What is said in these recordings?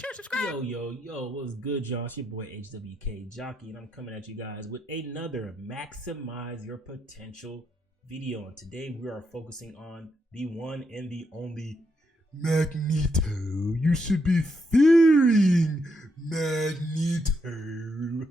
share, subscribe. Yo, what's good, y'all? It's your boy HWK Jockey, and I'm coming at you guys with another Maximize Your Potential video. And today we are focusing on the one and the only Magneto. You should be fearing Magneto.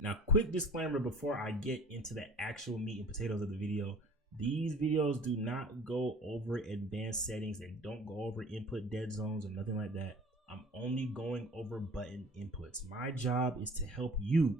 Now, quick disclaimer before I get into the actual meat and potatoes of the video. These videos do not go over advanced settings. They don't go over input dead zones or nothing like that. I'm only going over button inputs. My job is to help you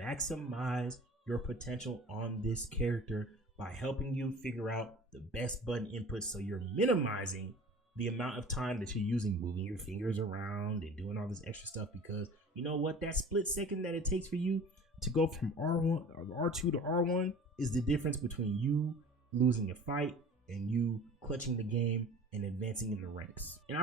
maximize your potential on this character by helping you figure out the best button inputs so you're minimizing the amount of time that you're using moving your fingers around and doing all this extra stuff, because you know what, that split second that it takes for you to go from R1 or R2 to R1 is the difference between you losing a fight and you clutching the game and advancing in the ranks. And I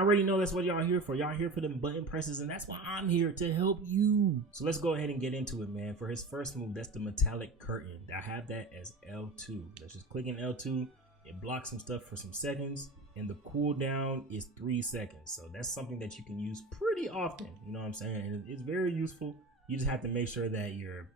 already know that's what y'all here for. Y'all here for them button presses, and that's why I'm here to help you. So let's go ahead and get into it, man. For his first move, that's the metallic curtain. I have that as L2. Let's just click in L2. It blocks some stuff for some seconds, and the cooldown is 3 seconds. So that's something that you can use pretty often. You know what I'm saying? And it's very useful. You just have to make sure that you're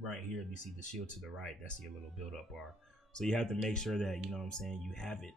right here. You see the shield to the right. That's your little build-up bar. So you have to make sure that, you know what I'm saying, you have it.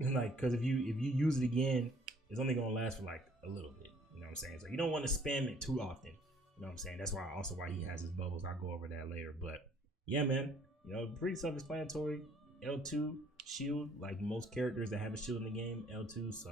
Like, because if you use it again, it's only gonna last for like a little bit. You know what I'm saying? So you don't want to spam it too often. You know what I'm saying? That's why he has his bubbles. I'll go over that later. But yeah, man, you know, pretty self-explanatory. L2 shield, like most characters that have a shield in the game, L2. So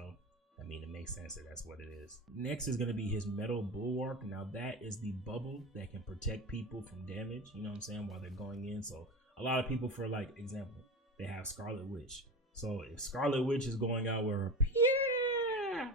I mean, it makes sense that that's what it is. Next is gonna be his metal bulwark. Now that is the bubble that can protect people from damage. You know what I'm saying? While they're going in. So a lot of people, for like example, they have Scarlet Witch. So if Scarlet Witch is going out with her pure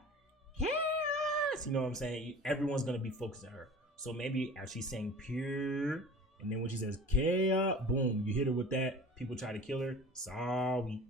chaos, you know what I'm saying, everyone's gonna be focused on her. So maybe as she's saying pure, and then when she says chaos, boom, you hit her with that. People try to kill her. Sorry,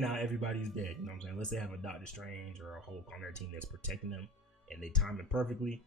now everybody's dead. You know what I'm saying? Let's say they have a Doctor Strange or a Hulk on their team that's protecting them, and they time it perfectly.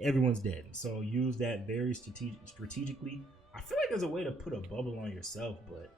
Everyone's dead. So use that very strategically. I feel like there's a way to put a bubble on yourself, but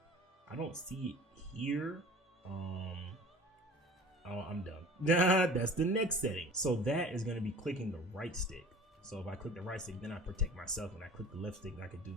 I don't see it here. Oh, I'm done. That's the next setting. So that is going to be clicking the right stick. So if I click the right stick, then I protect myself. When I click the left stick, I could do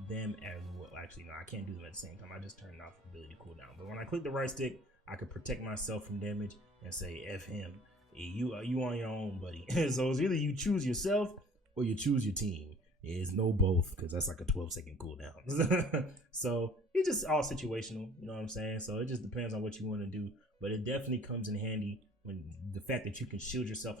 them as well. Actually, no, I can't do them at the same time. I just turned off the ability to cool down. But when I click the right stick, I could protect myself from damage and say F him. You on your own, buddy. So it's either you choose yourself or you choose your team. Is no both, because that's like a 12-second cooldown. So it's just all situational, you know what I'm saying? So it just depends on what you want to do, but it definitely comes in handy when the fact that you can shield yourself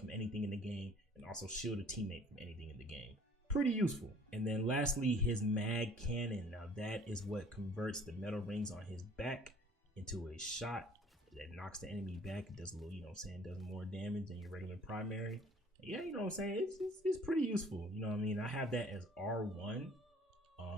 from anything in the game and also shield a teammate from anything in the game. Pretty useful. And then lastly, his mag cannon. Now that is what converts the metal rings on his back into a shot that knocks the enemy back. It does a little, you know what I'm saying, does more damage than your regular primary. Yeah, you know what I'm saying, it's pretty useful. You know what I mean? I have that as R1,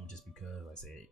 just because, like I said,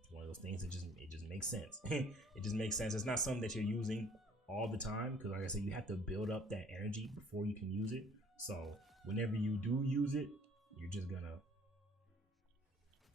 it's one of those things that it just makes sense. It just makes sense. It's not something that you're using all the time, because like I said, you have to build up that energy before you can use it. So whenever you do use it, you're just gonna,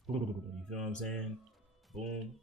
you feel what I'm saying? Boom,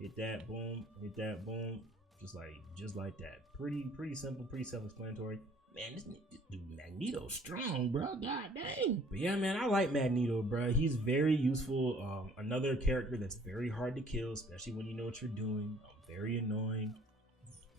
hit that, boom, hit that, boom, just like that. Pretty simple, pretty self-explanatory. Man, this dude Magneto strong, bro. God dang. But yeah, man, I like Magneto, bro. He's very useful. Another character that's very hard to kill, especially when you know what you're doing. Very annoying.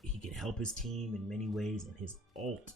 He can help his team in many ways, and his ult.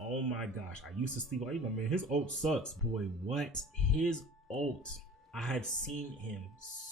Oh my gosh, I used to sleep on him, man. His ult sucks, boy. What? His ult. I have seen him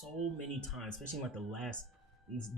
so many times, especially like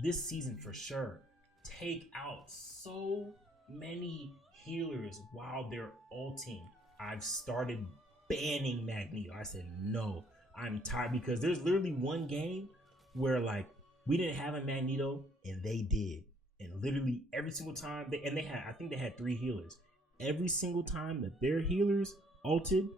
this season for sure, take out so many healers while they're ulting. I've started banning Magneto. I said no, I'm tired, because there's literally one game where like we didn't have a Magneto and they did, and literally every single time I think they had 3 healers. Every single time that their healers ulted,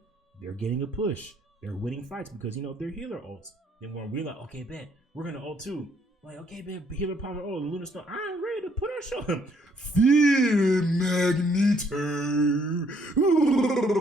they're getting a push. They're winning fights because, you know, their healer ults. Then when we're like, okay, bet we're gonna ult too. Like, okay, man, healer power. Oh, Lunar Stone. I'm ready to put on show him. Fear Magneto.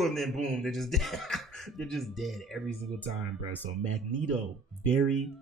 And then boom, they're just dead. They're just dead every single time, bro. So Magneto, very,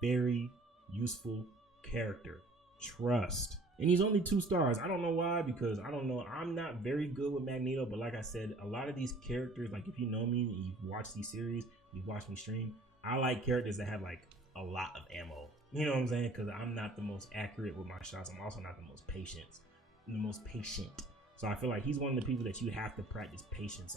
very useful character. Trust. And he's only 2 stars. I don't know why, because I don't know. I'm not very good with Magneto, but like I said, a lot of these characters, like if you know me and you've watched these series, you've watched me stream, I like characters that have like a lot of ammo. You know what I'm saying? Because I'm not the most accurate with my shots. I'm also not the most patient. So I feel like he's one of the people that you have to practice patience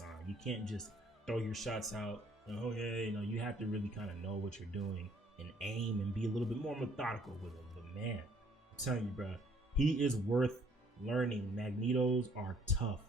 on. You can't just throw your shots out. Oh yeah, you know, you have to really kind of know what you're doing and aim and be a little bit more methodical with him. But man, I'm telling you, bro, he is worth learning. Magnetos are tough.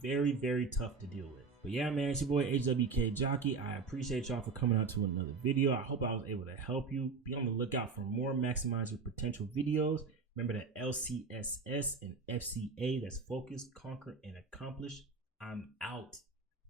Very, very tough to deal with. But yeah, man, it's your boy HWK Jockey. I appreciate y'all for coming out to another video. I hope I was able to help you. Be on the lookout for more Maximize Your Potential videos. Remember that LCSS and FCA, that's Focus, Conquer, and Accomplish. I'm out.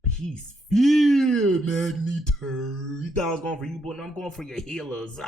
Peace. Yeah, Magneto. You thought I was going for you, but I'm going for your healers.